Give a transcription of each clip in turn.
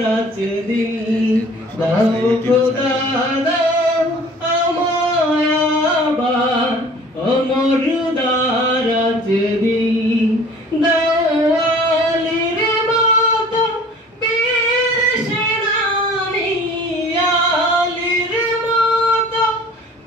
রাত দিন দাও খোদা দাও আমায় আবার অমর দারাত দিন দাও আলীর মতো বীর সেনানী আলীর মতো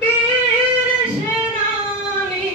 বীর সেনানী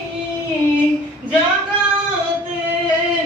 জাগাতে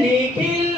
নিখিল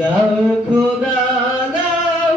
দাও খোদা দাও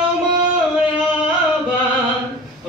আমায় আবার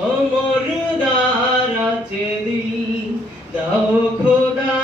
অমর দারাত দিন দাও খোদা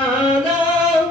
দাও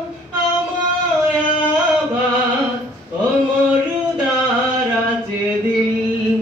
আমায় আবার অমর দারাত দিন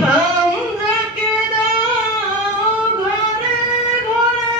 হামজাকে দাও ঘরে ঘরে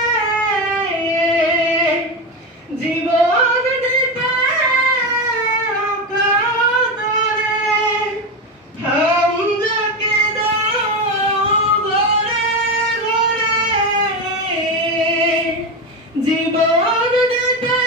জীবন দিতে হামজাকে দাও ঘরে ঘরে জীবন দিতে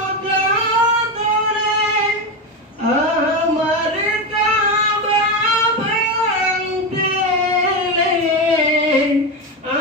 অকাতরে আমার কাবা ভাঙতে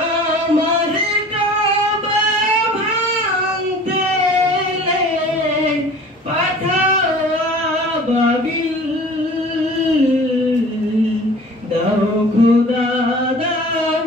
আমার কাবা ভাঙতে পাঠাও বাবিল দাও খোদা দাও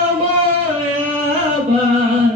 আমায় আবার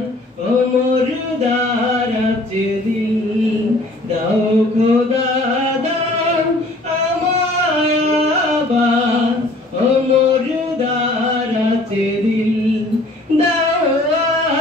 অমর দারাত দিন দাও খোদা দাও আমায় আবার অমর দারাত দিন দাও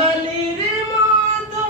আলীর মতো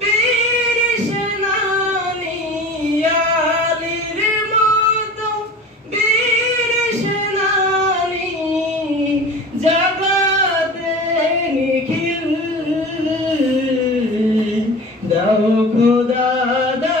বীর সেনানী আলীর মতো বীর সেনানী জাগাতে নিখিল দাও খোদা দাও